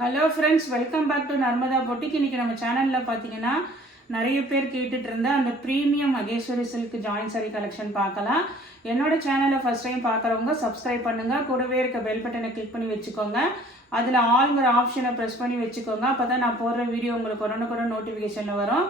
Hello friends, welcome back to Narmada boutique. இன்றைக்கி நம்ம சேனலில் பார்த்தீங்கன்னா நிறைய பேர் கேட்டுட்டு இருந்த அந்த premium Maheshwari silk join sari collection பார்க்கலாம். என்னோட சேனலை ஃபஸ்ட் டைம் பார்க்குறவங்க சப்ஸ்கிரைப் பண்ணுங்கள், கூடவே இருக்க பெல் பட்டனை கிளிக் பண்ணி வச்சுக்கோங்க. அதில் ஆல்ங்கிற ஆப்ஷனை ப்ரெஸ் பண்ணி வச்சுக்கோங்க. அப்போ தான் நான் போடுற வீடியோ உங்களுக்கு உடனுக்குடன் நோட்டிஃபிகேஷனில் வரும்.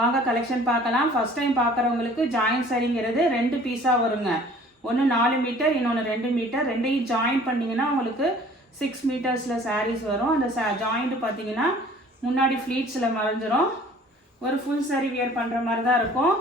வாங்க கலெக்ஷன் பார்க்கலாம். ஃபஸ்ட் டைம் பார்க்குறவங்களுக்கு ஜாயின் சாரிங்கிறது 2 பீஸாக வருங்க. ஒன்று 4 மீட்டர், இன்னொன்று 2 மீட்டர். ரெண்டையும் ஜாயின் பண்ணிங்கன்னா உங்களுக்கு 6 மீட்டர்ஸில் சாரீஸ் வரும். அந்த ஜாயிண்ட் பார்த்தீங்கன்னா முன்னாடி ஃப்ளீட்ஸில் மறைஞ்சிரும். ஒரு ஃபுல் சாரி வியர் பண்ணுற மாதிரி தான் இருக்கும்.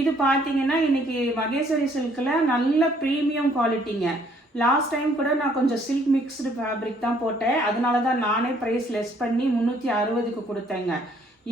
இது பார்த்தீங்கன்னா இன்றைக்கி மகேஸ்வரி சில்கில் நல்ல ப்ரீமியம் குவாலிட்டிங்க. லாஸ்ட் டைம் கூட நான் கொஞ்சம் சில்க் மிக்ஸ்டு ஃபேப்ரிக் தான் போட்டேன். அதனால தான் நானே ப்ரைஸ் லெஸ் பண்ணி 360க்கு கொடுத்தேங்க.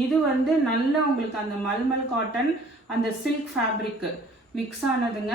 இது வந்து நல்ல உங்களுக்கு அந்த மல்மல் காட்டன் அந்த சில்க் ஃபேப்ரிக்கு மிக்ஸ் ஆனதுங்க.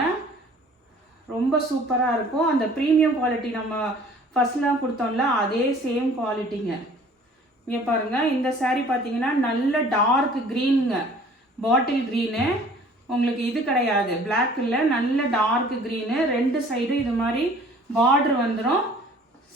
ரொம்ப சூப்பராக இருக்கும். அந்த ப்ரீமியம் குவாலிட்டி நம்ம ஃபஸ்ட்லாம் கொடுத்தோம்ல அதே சேம் குவாலிட்டிங்க. இங்கே பாருங்கள், இந்த சாரீ பார்த்தீங்கன்னா நல்ல டார்க் க்ரீனுங்க, பாட்டில் க்ரீனு. உங்களுக்கு இது கிடையாது, பிளாக் இல்லை, நல்ல டார்க் க்ரீனு. 2 சைடு இது மாதிரி பார்டர் வந்துடும்.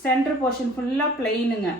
சென்டர் போர்ஷன் ஃபுல்லாக பிளெயினுங்க.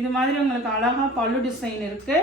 இது மாதிரி உங்களுக்கு அழகாக பல்லு டிசைன் இருக்குது.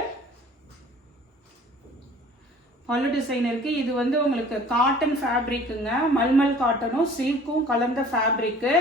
பல்லு டிசைன் இருக்குது. இது வந்து உங்களுக்கு காட்டன் ஃபேப்ரிக்குங்க. மல்மல் காட்டனும் சில்க்கும் கலந்த ஃபேப்ரிக்கு.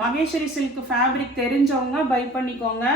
மகேஸ்வரி சில்க் ஃபேப்ரிக் தெரிஞ்சவங்க பை பண்ணிக்கோங்க.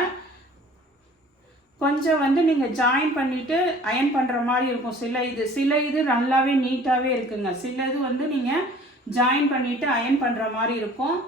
கொஞ்சம் வந்து நீங்கள் ஜாயின் பண்ணிவிட்டு அயன் பண்ணுற மாதிரி இருக்கும். சில இது நல்லாவே நீட்டாகவே இருக்குங்க. சில இது வந்து நீங்கள் ஜாயின் பண்ணிவிட்டு அயன் பண்ணுற மாதிரி இருக்கும்.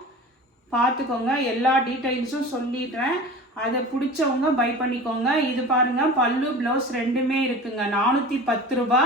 பார்த்துக்கோங்க, எல்லா டீட்டெயில்ஸும் சொல்லிடுறேன். அதை பிடிச்சவங்க பை பண்ணிக்கோங்க. இது பாருங்கள், பல்லு ப்ளவுஸ் ரெண்டுமே இருக்குங்க. 410 ரூபா.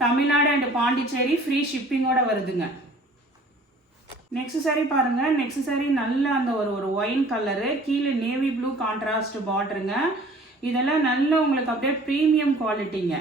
தமிழ்நாடு அண்ட் பாண்டிச்சேரி ஃப்ரீ ஷிப்பிங்கோட வருதுங்க. நெக்ஸ்ட் சாரி பாருங்கள். நெக்ஸ்ட் சாரி நல்ல அந்த ஒரு ஒயின் கலரு, கீழே நேவி ப்ளூ கான்ட்ராஸ்ட் பார்டருங்க. இதெல்லாம் நல்ல உங்களுக்கு அப்படியே ப்ரீமியம் குவாலிட்டிங்க.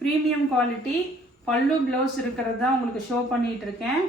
Premium quality. பல்லு ப்ளவுஸ் இருக்கிறது தான் உங்களுக்கு ஷோ பண்ணிகிட்டு இருக்கேன்.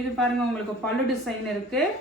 இது பாருங்கள், உங்களுக்கு பல்லு டிசைன் இருக்குது.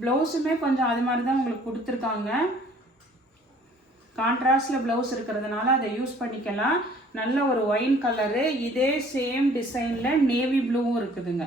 ப்ளவுஸுமே கொஞ்சம் அது மாதிரி தான் உங்களுக்கு கொடுத்துருக்காங்க. கான்ட்ராஸ்டில் ப்ளவுஸ் இருக்கிறதுனால அதை யூஸ் பண்ணிக்கலாம். நல்ல ஒரு ஒயின் கலரு. இதே சேம் டிசைனில் நேவி ப்ளூவும் இருக்குதுங்க.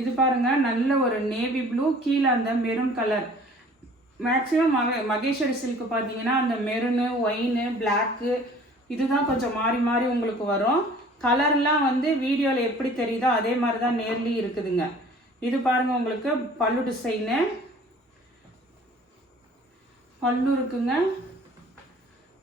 இது பாருங்கள், நல்ல ஒரு நேவி ப்ளூ, கீழே அந்த maroon colour. Maximum Maheswari silk பார்த்தீங்கன்னா அந்த மெரூனு, ஒயினு, பிளாக்கு இதுதான் கொஞ்சம் மாறி மாறி உங்களுக்கு வரும். கலர்லாம் வந்து வீடியோவில் எப்படி தெரியுதோ அதே மாதிரி தான் நேர்லேயும் இருக்குதுங்க. இது பாருங்க, உங்களுக்கு பல்லு டிசைனு, பல்லு இருக்குங்க.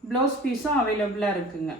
ப்ளவுஸ் பீஸும் அவைலபிளாக இருக்குங்க.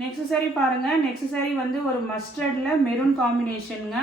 நெக்ஸ்ட் சாரி பாருங்கள். நெக்ஸ்ட் சாரி வந்து ஒரு மஸ்டர்டில் மெரூன் காம்பினேஷனுங்க.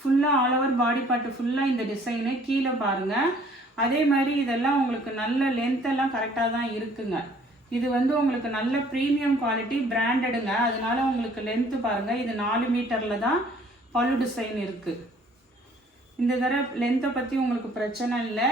ஃபுல்லாக ஆல் ஓவர் பாடி பார்ட்டு ஃபுல்லாக இந்த டிசைனு. கீழே பாருங்கள், அதே மாதிரி இதெல்லாம் உங்களுக்கு நல்ல லென்த்தெல்லாம் கரெக்டாக தான் இருக்குங்க. இது வந்து உங்களுக்கு நல்ல ப்ரீமியம் குவாலிட்டி, பிராண்டடுங்க. அதனால உங்களுக்கு லென்த்து பாருங்கள், இது 4 மீட்டரில் தான் பல்லு டிசைன் இருக்குது. இந்த தடவை லென்த்தை பற்றி உங்களுக்கு பிரச்சனை இல்லை.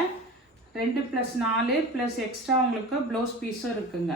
2+4 ப்ளஸ் எக்ஸ்ட்ரா உங்களுக்கு ப்ளவுஸ் பீஸும் இருக்குங்க.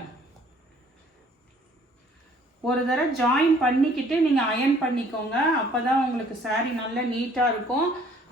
ஒரு தடவை ஜாயின் பண்ணிக்கிட்டு நீங்கள் அயன் பண்ணிக்கோங்க. அப்போ தான் உங்களுக்கு சாரீ நல்ல நீட்டாக இருக்கும்.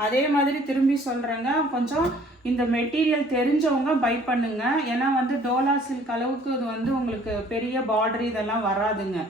அதே மாதிரி திரும்பி சொல்கிறேங்க, கொஞ்சம் இந்த மெட்டீரியல் தெரிஞ்சவங்க பை பண்ணுங்க. ஏன்னா வந்து டோலா சில்க் அளவுக்கு இது வந்து உங்களுக்கு பெரிய பார்டர் இதெல்லாம் வராதுங்க.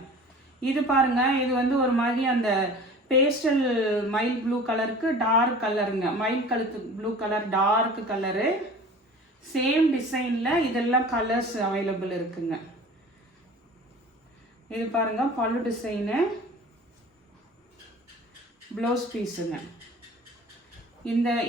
இது பாருங்கள், இது வந்து ஒரு மாதிரி அந்த பேஸ்டல் மைல் ப்ளூ கலருக்கு டார்க் கலருங்க. மைல் கலருக்கு blue colour, dark colour. Same டிசைனில் இதெல்லாம் கலர்ஸ் அவைலபிள் இருக்குங்க. இது பாருங்கள், பல்லு டிசைனு, ப்ளவுஸ் பீஸுங்க.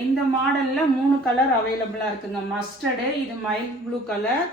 இந்த மாடலில் 3 கலர் அவைலபிளாக இருக்குங்க. மஸ்டர்டு, இது மைல் ப்ளூ கலர்.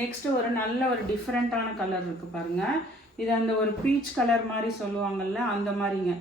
நெக்ஸ்ட் ஒரு நல்ல ஒரு டிஃப்ரெண்ட்டான கலர் இருக்குது பாருங்கள். இது அந்த ஒரு பீச் கலர் மாதிரி சொல்லுவாங்கள்ல, அந்த மாதிரிங்க.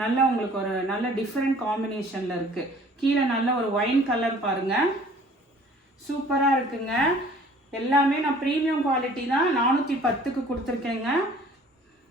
நல்லா உங்களுக்கு ஒரு நல்ல டிஃப்ரெண்ட் காம்பினேஷனில் இருக்குது. கீழே நல்ல ஒரு ஒயின் கலர் பாருங்கள், சூப்பராக இருக்குங்க. எல்லாமே நான் ப்ரீமியம் குவாலிட்டி தான். 410க்கு கொடுத்துருக்கேங்க.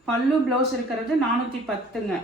பல்லு ப்ளவுஸ் இருக்கிறது 410ங்க.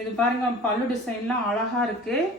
இது பாருங்கள், பல்லு டிசைன்லாம் அழகாக இருக்குது.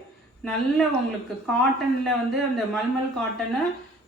நல்ல உங்களுக்கு காட்டனில் வந்து அந்த மல்மல் காட்டனு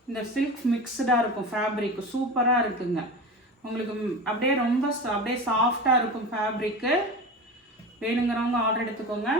இந்த சில்க் மிக்ஸ்டாக இருக்கும் ஃபேப்ரிக். சூப்பராக இருக்குங்க. உங்களுக்கு அப்படியே ரொம்ப அப்படியே சாஃப்டாக இருக்கும் ஃபேப்ரிக்கு. வேணுங்கிறவங்க ஆர்டர் எடுத்துக்கோங்க.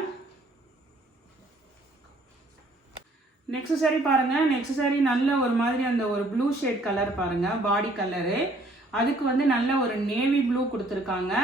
நெக்ஸ்ட் சாரி பாருங்கள். நெக்ஸ்ட் சாரி நல்ல ஒரு மாதிரி அந்த ஒரு ப்ளூ ஷேட் கலர் பாருங்கள், பாடி கலரு. அதுக்கு வந்து நல்ல ஒரு நேவி ப்ளூ கொடுத்துருக்காங்க.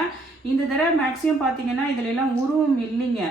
இந்த தடவை மேக்ஸிமம் பார்த்தீங்கன்னா இதுல எல்லாம் உருவம் இல்லைங்க.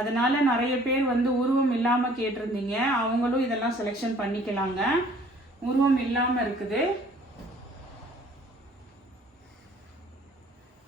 அதனால நிறைய பேர் வந்து உருவம் இல்லாமல் கேட்டிருந்தீங்க. அவங்களும் இதெல்லாம் செலெக்ஷன் பண்ணிக்கலாங்க. உருவம் இல்லாமல் இருக்குது.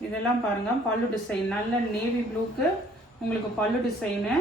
இதெல்லாம் பாருங்க, பல்லு டிசைன் நல்ல நேவி ப்ளூக்கு உங்களுக்கு பல்லு டிசைனு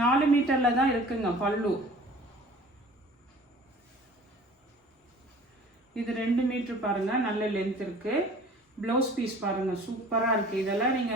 4 மீட்டர்ல தான் இருக்குங்க பல்லு. இது 2 மீட்டர் பாருங்க, நல்ல லென்த் இருக்கு. ப்ளவுஸ் பீஸ் பாருங்க, சூப்பரா இருக்கு. இதெல்லாம் நீங்க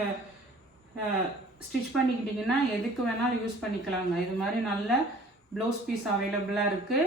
ஸ்டிச் பண்ணிக்கிட்டீங்கன்னா எதுக்கு வேணாலும் யூஸ் பண்ணிக்கலாங்க. இது மாதிரி நல்ல ப்ளவுஸ் பீஸ் அவைலபிளா இருக்கு.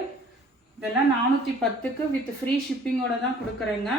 இதெல்லாம் 410க்கு வித் ஃப்ரீ ஷிப்பிங்கோட தான் கொடுக்குறேங்க.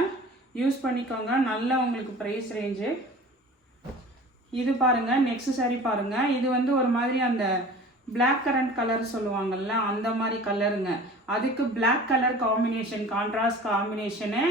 யூஸ் பண்ணிக்கோங்க, நல்ல உங்களுக்கு ப்ரைஸ் ரேஞ்சு. இது பாருங்க, நெக்ஸ்ட் சாரி பாருங்க. இது வந்து ஒரு மாதிரி அந்த பிளாக் கரண்ட் கலர் சொல்லுவாங்கல்ல, அந்த மாதிரி கலருங்க. அதுக்கு black colour combination, contrast combination.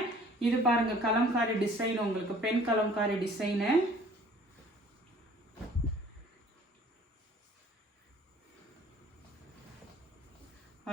இது பாருங்க, கலம்காரி டிசைன், உங்களுக்கு பென் கலம்காரி டிசைனு.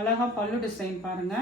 அழகா பல்லு டிசைன் பாருங்க.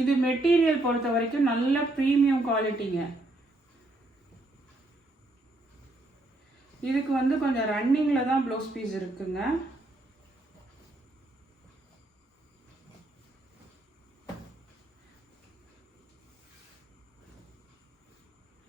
இது மெட்டீரியல் பொறுத்த வரைக்கும் நல்ல ப்ரீமியம் குவாலிட்டிங்க. இதுக்கு வந்து கொஞ்சம் ரன்னிங்ல தான் ப்ளவுஸ் பீஸ் இருக்குங்க.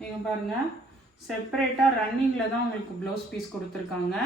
நீங்க பாருங்க, செப்பரேட்டா ரன்னிங்ல தான் உங்களுக்கு ப்ளவுஸ் பீஸ் கொடுத்துருக்காங்க.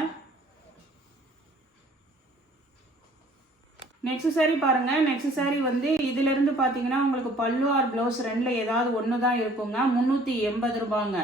நெக்ஸ்ட் சாரி பாருங்க. நெக்ஸ்ட் சாரி வந்து இதுல இருந்து பாத்தீங்கன்னா உங்களுக்கு பல்லு ஆர் ப்ளவுஸ் ரெண்டுல ஏதாவது ஒன்று தான் இருக்குங்க. 380 ரூபாங்க.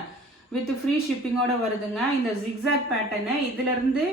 வித் ஃப்ரீ ஷிப்பிங்கோட வருதுங்க. இந்த ஜிக்ஸாக் பேட்டர்னு இதுல இருந்து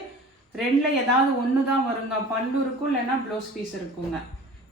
ரெண்டுல ஏதாவது ஒன்று தான் வருங்க. பல்லு இருக்கும், இல்லைன்னா ப்ளவுஸ் பீஸ் இருக்குங்க.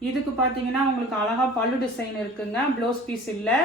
இதுக்கு பார்த்தீங்கன்னா உங்களுக்கு அழகா பல்லு டிசைன் இருக்குங்க, ப்ளவுஸ் பீஸ் இல்லை.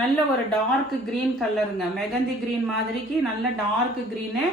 நல்ல ஒரு டார்க் கிரீன் கலருங்க, மெகந்தி கிரீன் மாதிரிக்கு நல்ல டார்க் கிரீனு.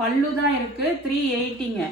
பல்லு தான் இருக்கு. 380ங்க.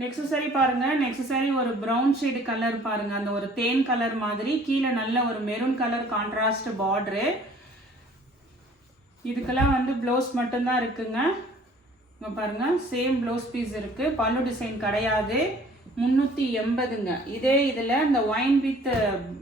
நெக்ஸ்ட் சாரி பாருங்க. நெக்ஸ்ட் சாரி ஒரு ப்ரௌன் ஷேடு கலர் பாருங்க, அந்த ஒரு தேன் கலர் மாதிரி. கீழே நல்ல ஒரு மெரூன் கலர் கான்ட்ராஸ்ட் பார்டரு. இதுக்கெல்லாம் வந்து ப்ளவுஸ் மட்டும்தான் இருக்குங்க. இங்கே பாருங்க, சேம் ப்ளவுஸ் பீஸ் இருக்கு, பல்லு டிசைன் கிடையாது. 380ங்க. இதே இதில் இந்த wine with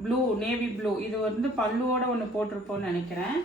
blue, navy blue, இது வந்து பல்லுவோட ஒன்று போட்டிருப்போம்னு நினைக்கிறேன்.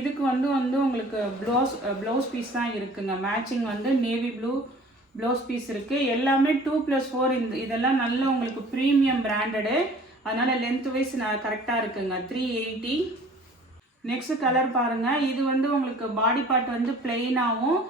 இதுக்கு வந்து உங்களுக்கு ப்ளவுஸ் பீஸ் தான் இருக்குங்க. மேட்சிங் வந்து நேவி ப்ளூ ப்ளவுஸ் பீஸ் இருக்கு. எல்லாமே 2+4. இதெல்லாம் நல்ல உங்களுக்கு ப்ரீமியம் பிராண்டடு, அதனால லென்த் வைஸ் கரெக்டாக இருக்குங்க. 380. நெக்ஸ்ட் கலர் பாருங்க. இது வந்து உங்களுக்கு பாடி பார்ட் வந்து பிளெயினாகவும்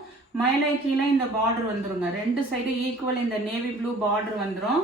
மேலே கீழே இந்த பார்டர் வந்துருங்க. 2 சைடு ஈக்குவல் இந்த நேவி ப்ளூ பார்டர் வந்துடும்.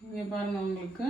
இங்கே பாருங்க, உங்களுக்கு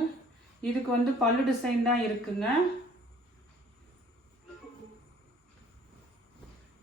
இதுக்கு வந்து பல்லு டிசைன் தான் இருக்குங்க.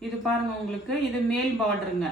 இது பாருங்க, உங்களுக்கு இது மேல் பார்டருங்க.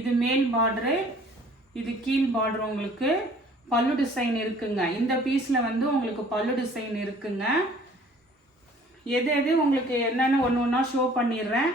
இது மேல் பார்டரு, இது கீழ் பார்டர். உங்களுக்கு பல்லு டிசைன் இருக்குங்க. இந்த பீஸ்ல வந்து உங்களுக்கு பல்லு டிசைன் இருக்குங்க. எது உங்களுக்கு என்னன்னு ஒன்று ஒன்றா ஷோ பண்ணிடுறேன்.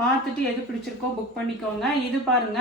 பார்த்துட்டு எது பிடிச்சிருக்கோ புக் பண்ணிக்கோங்க. இது பாருங்க,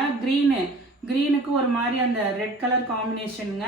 க்ரீனுக்கு ஒரு மாதிரி அந்த ரெட் கலர் காம்பினேஷனுங்க.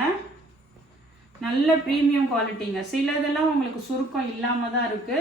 நல்ல ப்ரீமியம் குவாலிட்டிங்க. சில இதெல்லாம் உங்களுக்கு சுருக்கம் இல்லாமல் தான் இருக்கு,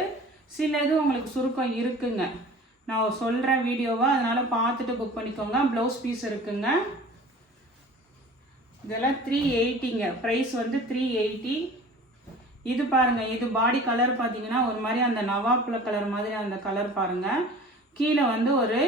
சில இது உங்களுக்கு சுருக்கம் இருக்குங்க. நான் சொல்கிறேன் வீடியோவா, அதனால பார்த்துட்டு புக் பண்ணிக்கோங்க. ப்ளவுஸ் பீஸ் இருக்குங்க. இதெல்லாம் 380ங்க. ப்ரைஸ் வந்து 380. இது பாருங்க, இது பாடி கலர் பார்த்தீங்கன்னா ஒரு மாதிரி அந்த நவாப்புல கலர் மாதிரி அந்த கலர் பாருங்க. கீழே வந்து ஒரு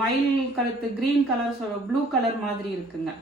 மயில் கலத்து கிரீன் கலர் ப்ளூ கலர் மாதிரி இருக்குங்க,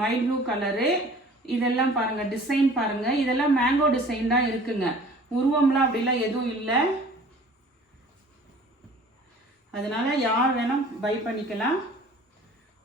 மயில் ப்ளூ கலரு. இதெல்லாம் பாருங்க, டிசைன் பாருங்க. இதெல்லாம் மேங்கோ டிசைன் தான் இருக்குங்க, உருவம்லாம் அப்படிலாம் எதுவும் இல்லை. அதனால யார் வேணால் பை பண்ணிக்கலாம்.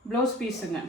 ப்ளவுஸ் பீஸுங்க.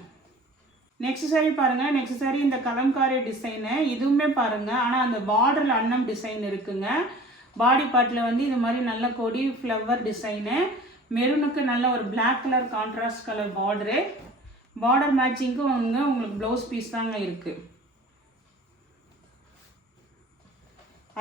நெக்ஸ்ட் சாரி பாருங்க. நெக்ஸ்ட் சாரி இந்த கலம்காரி டிசைனு. இதுவுமே பாருங்க, ஆனால் அந்த பார்டரில் அன்னம் டிசைன் இருக்குங்க. பாடி பார்ட்டில் வந்து இது மாதிரி நல்ல கொடி ஃப்ளவர் டிசைனு. மெரூனுக்கு நல்ல ஒரு black colour contrast colour border. Border மேட்சிங்க்கு உங்களுக்கு ப்ளவுஸ் பீஸ் தாங்க இருக்கு.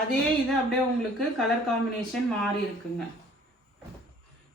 அதே இது அப்படியே உங்களுக்கு கலர் காம்பினேஷன் மாறி இருக்குங்க.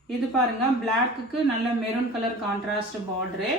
இது பாருங்க, பிளாக்குக்கு நல்ல மெரூன் கலர் கான்ட்ராஸ்ட் பார்டரு.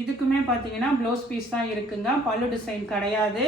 இதுக்குமே பார்த்தீங்கன்னா ப்ளவுஸ் பீஸ் தான் இருக்குங்க, பல்லு டிசைன் கிடையாது.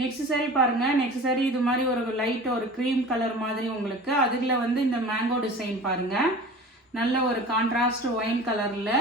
நெக்ஸ்ட் சாரி பாருங்க. நெக்ஸ்ட் சாரி இது மாதிரி ஒரு லைட் ஒரு க்ரீம் கலர் மாதிரி உங்களுக்கு. அதுல வந்து இந்த மேங்கோ டிசைன் பாருங்க. நல்ல ஒரு கான்ட்ராஸ்ட் ஒயின் கலரில்.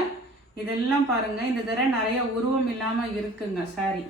இதெல்லாம் பாருங்கள், இந்த தடவை நிறைய உருவம் இல்லாமல் இருக்குங்க saree.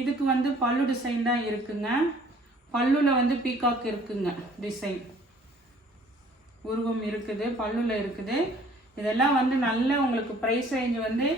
இதுக்கு வந்து பல்லு டிசைன் தான் இருக்குங்க. பல்லுல வந்து பீகாக் இருக்குங்க, டிசைன் உருவம் இருக்குது, பல்லுல இருக்குது. இதெல்லாம் வந்து நல்ல உங்களுக்கு ப்ரைஸ் ரேஞ்ச் வந்து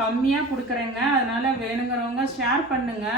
கம்மியாக கொடுக்குறேங்க. அதனால் வேணுங்கிறவங்க ஷேர் பண்ணுங்க.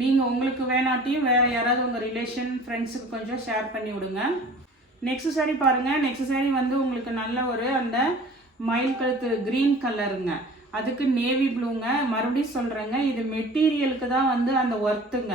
நீங்கள் உங்களுக்கு வேணாட்டியும் வேறு யாராவது உங்கள் ரிலேஷன் ஃப்ரெண்ட்ஸுக்கு கொஞ்சம் ஷேர் பண்ணி விடுங்க. நெக்ஸ்ட் saree பாருங்கள். நெக்ஸ்ட் saree வந்து உங்களுக்கு நல்ல ஒரு அந்த மயில் கழுத்து க்ரீன் கலருங்க. அதுக்கு நேவி ப்ளூங்க. மறுபடியும் சொல்கிறேங்க, இது மெட்டீரியலுக்கு தான் வந்து அந்த ஒர்த்துங்க.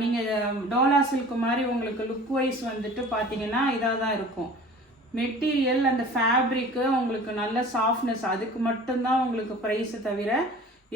நீங்கள் டோலா சில்க் மாதிரி உங்களுக்கு லுக் வைஸ் வந்துட்டு பார்த்தீங்கன்னா இதாக தான் இருக்கும். மெட்டீரியல் அந்த ஃபேப்ரிக்கு உங்களுக்கு நல்ல சாஃப்ட்னஸ், அதுக்கு மட்டும்தான் உங்களுக்கு ப்ரைஸை தவிர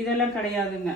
இதெல்லாம் கிடையாதுங்க.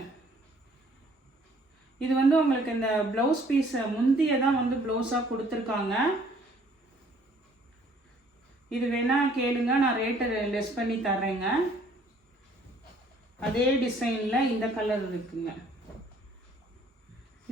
இது வந்து உங்களுக்கு இந்த ப்ளவுஸ் பீஸ் முந்திய தான் வந்து ப்ளவுஸாக கொடுத்துருக்காங்க. இது வேணால் கேளுங்க, நான் ரேட்டை லெஸ் பண்ணி தர்றேங்க. அதே டிசைனில் இந்த கலர் இருக்குங்க.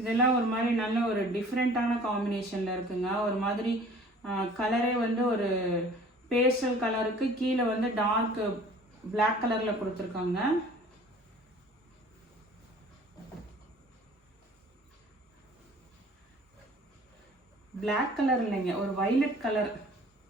இதெல்லாம் ஒரு மாதிரி நல்ல ஒரு டிஃப்ரெண்ட்டான காம்பினேஷனில் இருக்குங்க. ஒரு மாதிரி கலரே வந்து ஒரு பேஸ்டல் கலருக்கு கீழே வந்து டார்க் பிளாக் கலரில் கொடுத்துருக்காங்க. பிளாக் கலர் இல்லைங்க, ஒரு வைலட் கலர்,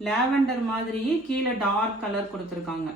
லாவெண்டர் மாதிரி கீழே டார்க் கலர் கொடுத்துருக்காங்க.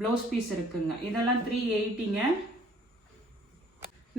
ப்ளவுஸ் பீஸ் இருக்குங்க. இதெல்லாம் 380ங்க.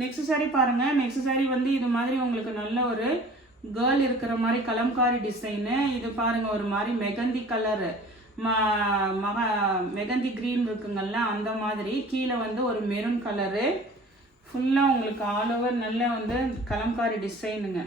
நெக்ஸ்ட் saree பாருங்கள். நெக்ஸ்ட் saree வந்து இது மாதிரி உங்களுக்கு நல்ல ஒரு கேர்ள் இருக்கிற மாதிரி கலம்காரி டிசைனு. இது பாருங்கள், ஒரு மாதிரி மெகந்தி கலரு, மெகந்தி க்ரீன் இருக்குங்கல்ல, அந்த மாதிரி கீழே வந்து ஒரு மெரூன் கலரு. ஃபுல்லாக உங்களுக்கு ஆல் ஓவர் நல்ல வந்து கலம்காரி டிசைனுங்க.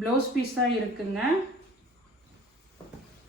ப்ளவுஸ் பீஸ் தான் இருக்குங்க.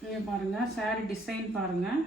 இங்கே பாருங்கள், saree டிசைன் பாருங்கள்,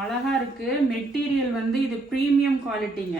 அழகாக இருக்குது. மெட்டீரியல் வந்து இது ப்ரீமியம் குவாலிட்டிங்க.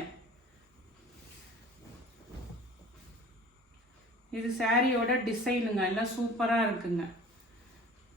இது சாரியோட டிசைனுங்க, எல்லாம் சூப்பராக இருக்குங்க.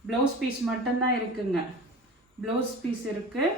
ப்ளவுஸ் பீஸ் மட்டும்தான் இருக்குங்க. ப்ளவுஸ் பீஸ் இருக்குது.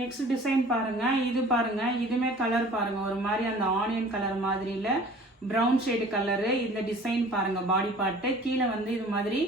நெக்ஸ்ட் டிசைன் பாருங்கள். இது பாருங்கள், இதுவுமே கலர் பாருங்கள், ஒரு மாதிரி அந்த ஆனியன் கலர் மாதிரியில் ப்ரௌன் ஷேடு கலரு. இந்த டிசைன் பாருங்கள், பாடி பார்ட்டு கீழே வந்து இது மாதிரி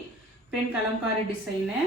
பென் கலம்காரி டிசைனு,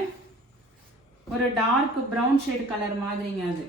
ஒரு டார்க் ப்ரௌன் ஷேடு கலர் மாதிரிங்க. அது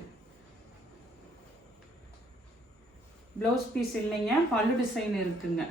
ப்ளவுஸ் பீஸ் இல்லைங்க, பல்லு டிசைன் இருக்குங்க.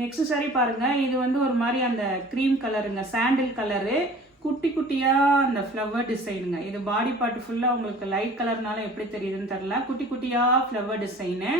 நெக்ஸ்ட் saree பாருங்க. இது வந்து ஒரு மாதிரி அந்த க்ரீம் கலருங்க, சாண்டில் கலரு, குட்டி குட்டியாக அந்த ஃப்ளவர் டிசைனுங்க. இது பாடி பார்ட் ஃபுல்லாக உங்களுக்கு லைட் கலர்னால எப்படி தெரியுதுன்னு தெரில, குட்டி குட்டியாக ஃப்ளவர் டிசைனு.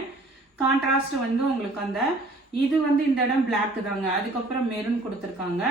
கான்ட்ராஸ்ட் வந்து உங்களுக்கு அந்த இது வந்து இந்த இடம் பிளாக் தாங்க, அதுக்கப்புறம் மெரூன் கொடுத்துருக்காங்க.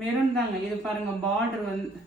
மெரூன் தாங்க. இது பாருங்கள், பார்டர் வந்து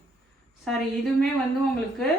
சாரி, இதுவுமே வந்து உங்களுக்கு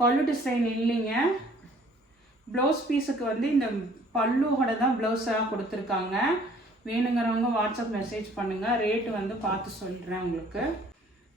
பல்லு டிசைன் இல்லைங்க. ப்ளவுஸ் பீஸுக்கு வந்து இந்த பல்லுவோட தான் ப்ளவுஸாக கொடுத்துருக்காங்க. வேணுங்கிறவங்க வாட்ஸ்அப் மெசேஜ் பண்ணுங்கள், ரேட்டு வந்து பார்த்து சொல்கிறேன் உங்களுக்கு.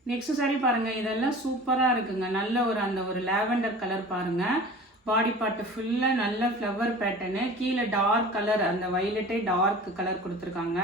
நெக்ஸ்ட் saree பாருங்கள். இதெல்லாம் சூப்பராக இருக்குங்க. நல்ல ஒரு அந்த ஒரு லாவெண்டர் கலர் பாருங்கள். பாடி பார்ட்டு ஃபுல்லாக நல்ல ஃப்ளவர் பேட்டர்னு, கீழே டார்க் கலர் அந்த வைலட்டே டார்க் கலர் கொடுத்துருக்காங்க.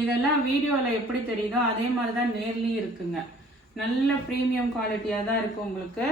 இதெல்லாம் வீடியோவில் எப்படி தெரியுதோ அதே மாதிரி தான் நேர்லேயும் இருக்குங்க. நல்ல ப்ரீமியம் குவாலிட்டியாக தான் இருக்குது உங்களுக்கு.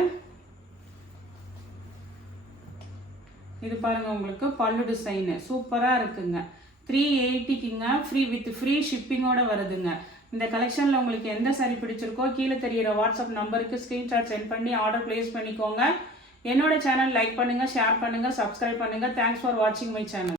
இது பாருங்கள், உங்களுக்கு பல்லு டிசைனு சூப்பராக இருக்குங்க. 380க்குங்க, ஃப்ரீ ஷிப்பிங்கோட வருதுங்க. இந்த கலெக்ஷனில் உங்களுக்கு எந்த saree பிடிச்சிருக்கோ கீழே தெரியிற வாட்ஸ்அப் நம்பருக்கு ஸ்க்ரீன்ஷாட் சென்ட் பண்ணி ஆர்டர் ப்ளேஸ் பண்ணிக்கோங்க. என்னோட சேனல் லைக் பண்ணுங்கள், ஷேர் பண்ணுங்கள், சப்ஸ்கிரைப் பண்ணுங்கள். தேங்க்ஸ் ஃபார் வாட்சிங் மை சேனல்.